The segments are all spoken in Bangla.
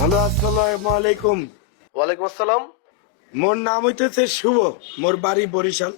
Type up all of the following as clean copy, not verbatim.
হ্যালো, আসসালামু আলাইকুম। ওয়ালাইকুম আসসালাম। মোর নাম হইতেছে শুভ, মোর বাড়ি বরিশাল।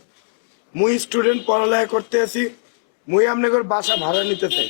মুই স্টুডেন্ট, পড়ালেখা করতে আছি। মুই আপনাদের বাসা ভাড়া নিতে চাই।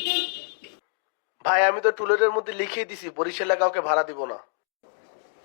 ভাই আমি তো টুলেটের মধ্যে লিখিয়ে দিছি বরিশালে কাউকে ভাড়া দিব না।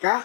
কা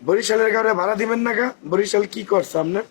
বরিশালের কাউরে ভাড়া দিবেন না? কা বরিশাল কি করছে আপনার?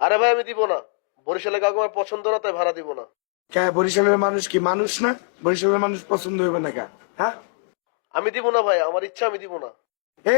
আরে ভাই আমি দিব না, বরিশালে কাউকে আমার পছন্দ না, তাই ভাড়া দিব না। কা বরিশালের মানুষ কি মানুষ না? বরিশালের মানুষ পছন্দ হইবে না? কা হ্যাঁ, আমি দিব না ভাই, আমার ইচ্ছা, আমি দিব না। এ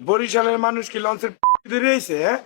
বরিশালের মানুষ কি লঞ্চের ধরে আইছে? হ্যাঁ,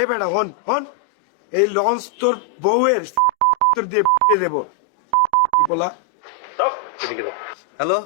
এ বেটা হন হন, এই লঞ্চ তোর বউয়ের তোর দিয়ে দেবো বলা। হ্যালো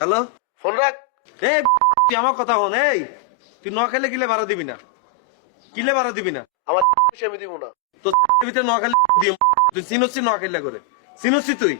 হ্যালো, ফোন রাখ। এই তুই আমার কথা হন। এই তুই নোয়াখালী গিলে ভাড়া দিবি না, কিলে ভাড়া দিবি না। আমার আমি দিব না। তো ভিতরে নোয়াখালী দিয়ে তুই চিনছি নোয়াখালী করে চিনছি তুই।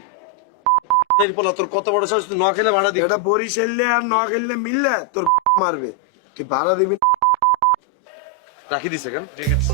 বলা তোর কত বড় সাহস, তুই নোয়াখালী ভাড়া দিবি? এটা বরিশালে আর নোয়াখালী মিললে তোর মারবে। তুই ভাড়া দিবি? রাখি দিছে কেন? ঠিক আছে,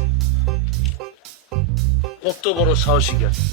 কত বড় সাহসিক আছে।